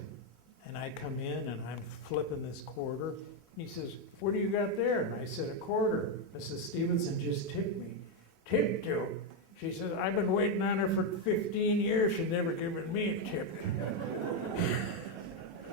And I come in, and I'm flipping this quarter. And he says, "What do you got there?" And I said, "A quarter. Mrs. Stevenson just tipped me." "Tipped you?" She says, "I've been waiting on her for 15 years. She's never given me a tip."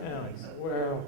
And I said, "Well,"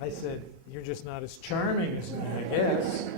I said, "you're just not as charming as me, I guess."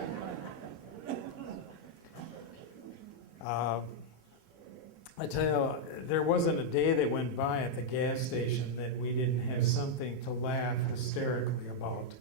I tell you, there wasn't a day that went by at the gas station that we didn't have something to laugh hysterically about.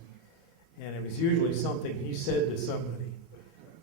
And it was usually something he said to somebody.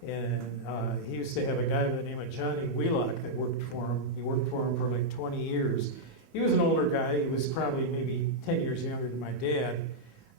And he used to have a guy by the name of Johnny Wheelock that worked for him. He worked for him for like 20 years. He was an older guy. He was probably maybe 10 years younger than my dad.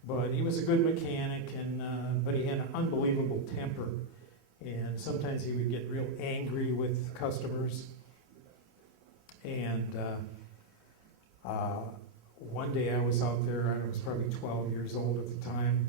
But he was a good mechanic, but he had an unbelievable temper. And sometimes he would get real angry with customers. And one day I was out there, I was probably 12 years old at the time,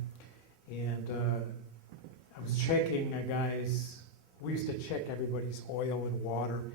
and I was checking a guy's, we used to check everybody's oil and water,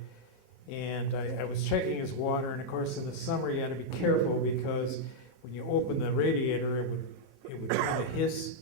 and I was checking his water, and of course in the summer you had to be careful because when you open the radiator it would kind of hiss,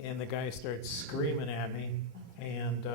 and the guy starts screaming at me, and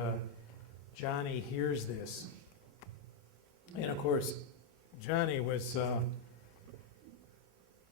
Johnny hears this. And of course, Johnny was,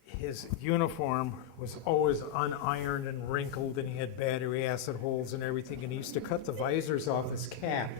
his uniform was always unironed and wrinkled, and he had battery acid holes and everything, and he used to cut the visors off his cap.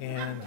And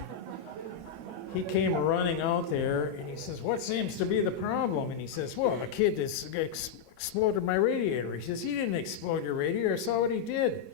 he came running out there, and he says, "What seems to be the problem?" And he says, "Well, a kid has exploded my radiator." He says, "He didn't explode your radiator, I saw what he did."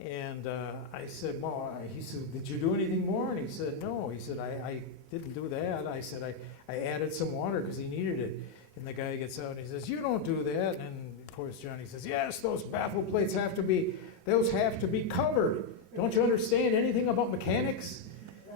And I said, "Well," he said, "Did you do anything more?" And he said, "No." He said, I didn't do that. I said, I added some water because he needed it." And the guy gets out and he says, "You don't do that." And of course Johnny says, "Yes, those baffle plates have to be covered. Don't you understand anything about mechanics?"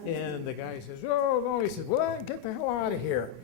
And the guy says, "Oh, no." He says, "Well, get the hell out of here."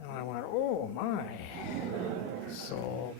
And I went, "Oh, my." So,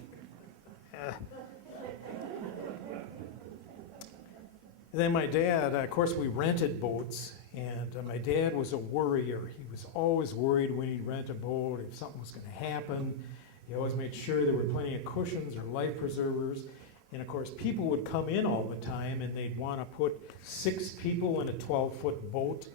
then my dad, of course, we rented boats, and my dad was a worrier. He was always worried when he'd rent a boat if something was going to happen. He always made sure there were plenty of cushions or life preservers. And of course, people would come in all the time, and they'd want to put 6 people in a 12-foot boat.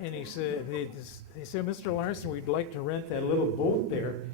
And he said, "Mr. Larson, we'd like to rent that little boat there,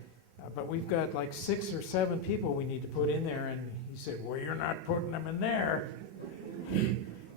but we've got like 6 or 7 people we need to put in there." And he said, "Well, you're not putting them in there."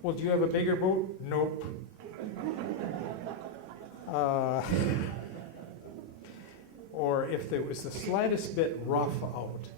"Well, do you have a bigger boat?" "Nope." Or if there was the slightest bit rough out,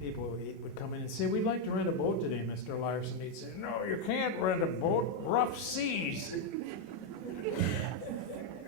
people would come in and say, "We'd like to rent a boat today, Mr. Larson." He'd say, "No, you can't rent a boat, rough seas."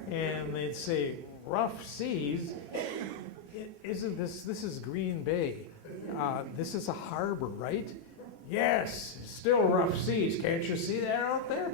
And they'd say, "Rough seas? Isn't this is Green Bay. This is a harbor, right?" "Yes, still rough seas. Can't you see that out there?"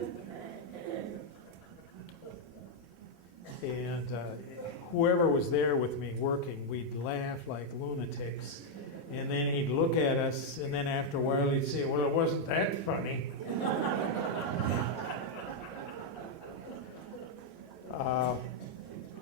And whoever was there with me working, we'd laugh like lunatics. And then he'd look at us, and then after a while he'd say, "Well, it wasn't that funny."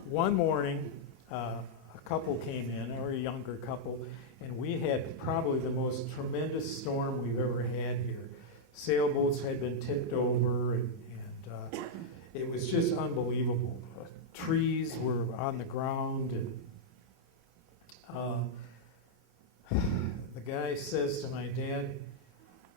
One morning, a couple came in, or a younger couple, and we had probably the most tremendous storm we've ever had here. Sailboats had been tipped over, and it was just unbelievable. Trees were on the ground, and the guy says to my dad,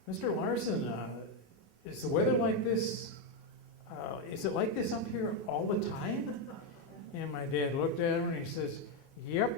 "Mr. Larson, is the weather like this? Is it like this up here all the time?" And my dad looked at him and he says, "Yep.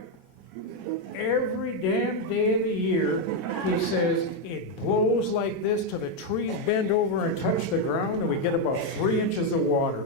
Every damn day of the year," he says, "it blows like this till the trees bend over and touch the ground, and we get about 3 inches of water."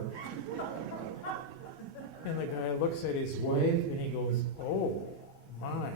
And the guy looks at his wife and he goes, "Oh, my.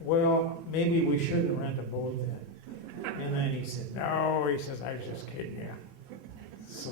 Well, maybe we shouldn't rent a boat then." And then he said, "No," he says, "I was just kidding you." So,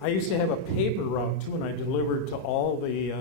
I used to have a paper route too, and I delivered to all the,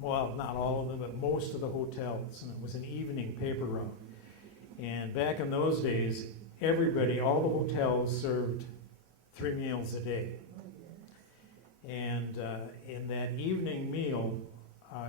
well, not all of them, but most of the hotels, and it was an evening paper route. And back in those days, everybody, all the hotels served 3 meals a day. And in that evening meal,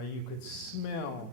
you could smell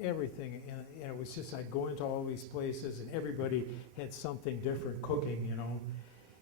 everything, and it was just, I'd go into all these places, and everybody had something different cooking, you know.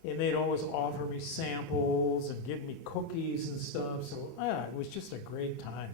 And they'd always offer me samples and give me cookies and stuff, so it was just a great time.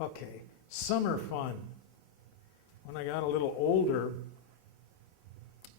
Okay, summer fun. When I got a little older,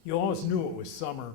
you always knew it was summer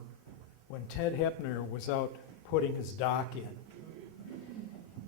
when Ted Hepner was out putting his dock in.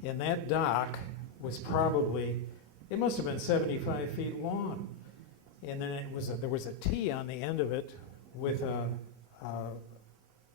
And that dock was probably, it must have been 75 feet long. And then there was a T on the end of it with a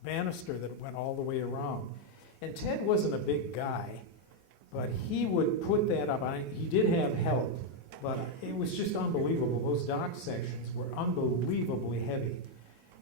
banister that went all the way around. And Ted wasn't a big guy, But he would put that up. He did have help, but it was just unbelievable. Those dock sections were unbelievably heavy.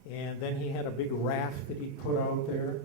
And then he had a big raft that he put out there.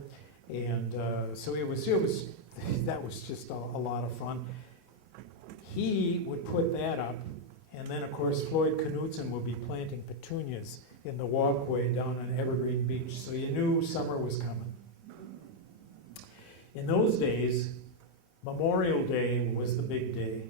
And so it was that was just a lot of fun. He would put that up, and then of course Floyd Knudsen would be planting petunias in the walkway down on Evergreen Beach, so you knew summer was coming. In those days, Memorial Day was the big day,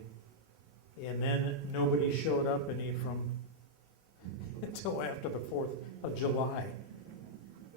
and then nobody showed up in Ephraim until after the 4th of July.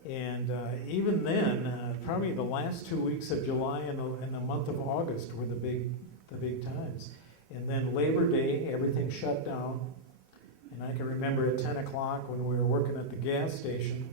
And even then, probably the last 2 weeks of July and the month of August were the big times. And then Labor Day, everything shut down. And I can remember at 10 o'clock when we were working at the gas station,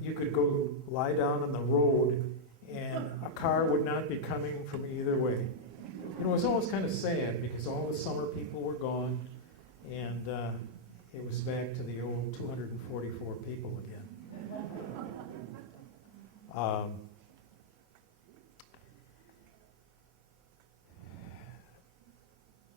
you could go lie down on the road and a car would not be coming from either way. It was always kind of sad because all the summer people were gone, and it was back to the old 244 people again.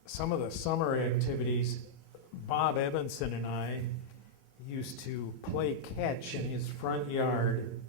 Some of the summer activities, Bob Evanson and I used to play catch in his front yard,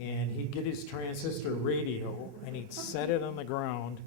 and he'd get his transistor radio and he'd set it on the ground,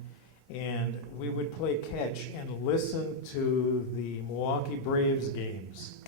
and we would play catch and listen to the Milwaukee Braves games.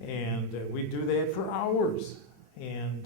And we'd do that for hours. And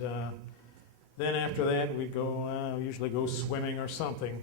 then after that, we'd go, usually go swimming or something.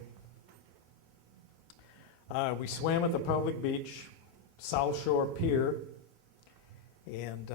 We swam at the public beach, South Shore Pier, and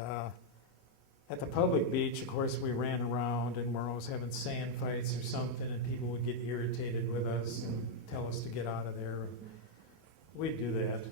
at the public beach, of course, we ran around and we're always having sand fights or something, and people would get irritated with us and tell us to get out of there. We'd do that.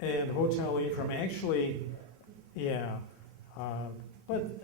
And Hotel Ephraim, actually, yeah. But